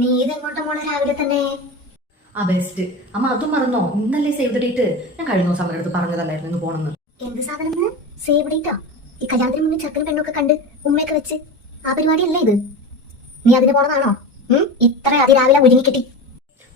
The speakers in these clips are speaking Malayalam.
നീ ഇതെങ്ങോട്ടാ മോളെ രാവിലെ തന്നെ? ആ ബെസ്റ്റ് അമ്മ അതും മറന്നോ? ഇന്നല്ലേ സേവ് ദ ഡേറ്റ്. ഞാൻ കഴിഞ്ഞ ദിവസം അമ്മയുടെ അടുത്ത് പറഞ്ഞതല്ലായിരുന്നു ഇന്ന് പോണെന്ന്. എന്ത് സാധനം? Save data? ഈ കല്യാണത്തിന് മുന്നേ ചെറുക്കനും പെണ്ണൊക്കെ കണ്ട് ഉമ്മയൊക്കെ വെച്ച് ആ പരിപാടിയല്ലേ ഇത്? നീ അതിന് പോണതാണോ? ഇത്ര അതിരാവിലെ ഒരുങ്ങിക്കിട്ടി?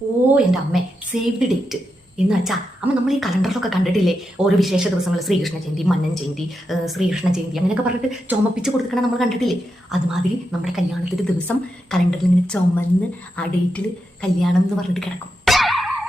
ഓ എന്റെ അമ്മേ, സേവ് ദി ഡേറ്റ് എന്ന് വെച്ചാ അമ്മ നമ്മൾ ഈ കലണ്ടറിലൊക്കെ കണ്ടിട്ടില്ലേ ഓരോ വിശേഷ ദിവസങ്ങൾ, ശ്രീകൃഷ്ണ ജയന്തി, മന്നൻ ജയന്തി, ശ്രീകൃഷ്ണ ജയന്തി അങ്ങനെയൊക്കെ പറഞ്ഞിട്ട് ചുമപ്പിച്ച് കൊടുക്കണം നമ്മൾ കണ്ടിട്ടില്ലേ? അതുമാതിരി നമ്മുടെ കല്യാണത്തിന്റെ ദിവസം കലണ്ടറിൽ ഇങ്ങനെ ചുമന്ന് ആ ഡേറ്റിൽ കല്യാണം എന്ന് പറഞ്ഞിട്ട് കിടക്കും.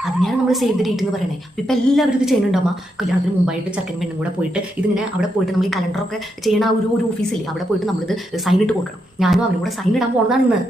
അതിനാണ് നമ്മൾ സേവ് ദി ഡേറ്റ് എന്ന് പറയണേ. ഇപ്പം എല്ലാവരും ഇത് ചെയ്യുന്നുണ്ടമ്മ. കല്യാണത്തിന് മുമ്പായിട്ട് ചെറുക്കൻ പെണ്ണും കൂടെ പോയിട്ട് ഇതിങ്ങനെ അവിടെ പോയിട്ട് നമ്മൾ ഈ കലണ്ടറൊക്കെ ചെയ്യണ ആ ഒരു ഓഫീസില്ലേ, അവിടെ പോയിട്ട് നമ്മളിത് സൈൻ ഇട്ട് കൊടുക്കണം. ഞാനും അവനും കൂടെ സൈൻ ഇടാൻ പോകുന്നതാണ് ഇന്ന്.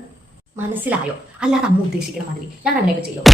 മനസ്സിലായോ? അല്ലാതെ അമ്മ ഉദ്ദേശിക്കണ മാതിരി ഞാൻ അങ്ങനെയൊക്കെ ചെയ്യും.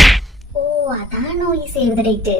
ഓ അതാണോ ഈ സേവ് ദ ഡേറ്റ്?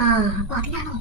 ആ അപ്പൊ അതിനാണോ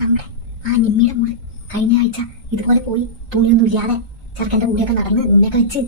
നമ്മുടെ ആ നിമ്മിയുടെ മോള് കഴിഞ്ഞ ആഴ്ച ഇതുപോലെ പോയി തുണിയൊന്നും ഇല്ലാതെ ചെറുക്കൻ്റെ കൂടെയൊക്കെ നടന്ന് ഉമ്മയൊക്കെ വെച്ച്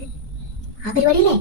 ആ പരിപാടിയില്ലേ?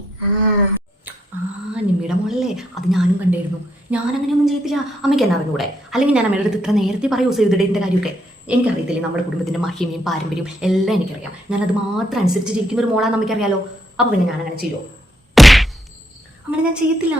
ആ നിമ്മിയുടെ മോളല്ലേ, അത് ഞാനും കണ്ടായിരുന്നു. ഞാൻ അങ്ങനെയൊന്നും ചെയ്തില്ല. അമ്മയ്ക്ക് എന്നാ അവനൂടെ? അല്ലെങ്കിൽ ഞാൻ അമ്മയുടെ അടുത്ത് ഇത്ര നേരത്തെ പറയൂ സേവ് ദ ഡേറ്റിന്റെ കാര്യമൊക്കെ? എനിക്കറിയത്തില്ലേ നമ്മുടെ കുടുംബത്തിന്റെ മഹിമയും പാരമ്പര്യവും എല്ലാം എനിക്കറിയാം. ഞാനത് മാത്രം അനുസരിച്ച് ജീവിക്കുന്ന ഒരു മോളാന്ന് നമുക്കറിയാലോ. അപ്പൊ പിന്നെ ഞാൻ അങ്ങനെ ചെയ്യുമോ? അങ്ങനെ ഞാൻ ചെയ്യത്തില്ല.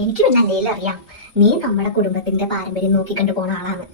എനിക്ക് പിന്നെ അല്ലേലും അറിയാം നീ നമ്മുടെ കുടുംബത്തിന്റെ പാരമ്പര്യം നോക്കിക്കണ്ടു പോണ ആളാണ്.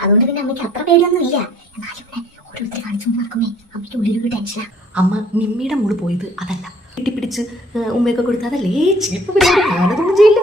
അതുകൊണ്ട് പിന്നെ അമ്മയ്ക്ക് അത്ര പേടിയൊന്നും ഇല്ല. എന്നാലും ഓരോരുത്തർ കാണിച്ചു നടക്കുമേ അമ്മയ്ക്ക് ഉള്ളിലൊരു ടെൻഷനാ. അമ്മ നിമ്മിയുടെ മോള് പോയത് അതല്ല, കെട്ടിപ്പിടിച്ച് ഉമ്മയൊക്കെ കൊടുത്ത് അതല്ലേ ചീപ്പ് പരിപാടി. ഞാനതൊന്നും ചെയ്യില്ല.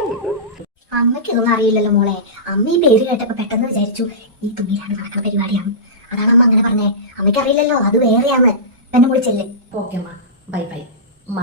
അമ്മയ്ക്ക് ഇതൊന്നും അറിയില്ലല്ലോ മോളെ. അമ്മ ഈ പേര് കേട്ടപ്പോ പെട്ടെന്ന് വിചാരിച്ചു ഈ തുണിയിലാണ് നടക്കുന്ന പരിപാടിയാണ്. അതാണ് അമ്മ അങ്ങനെ പറഞ്ഞേ. അമ്മയ്ക്ക് അറിയില്ലല്ലോ അത് വേറെയാണ്. എന്നെ വിളിച്ചല്ലേ. ഓക്കെ അമ്മ, ബൈ ബൈ അമ്മ.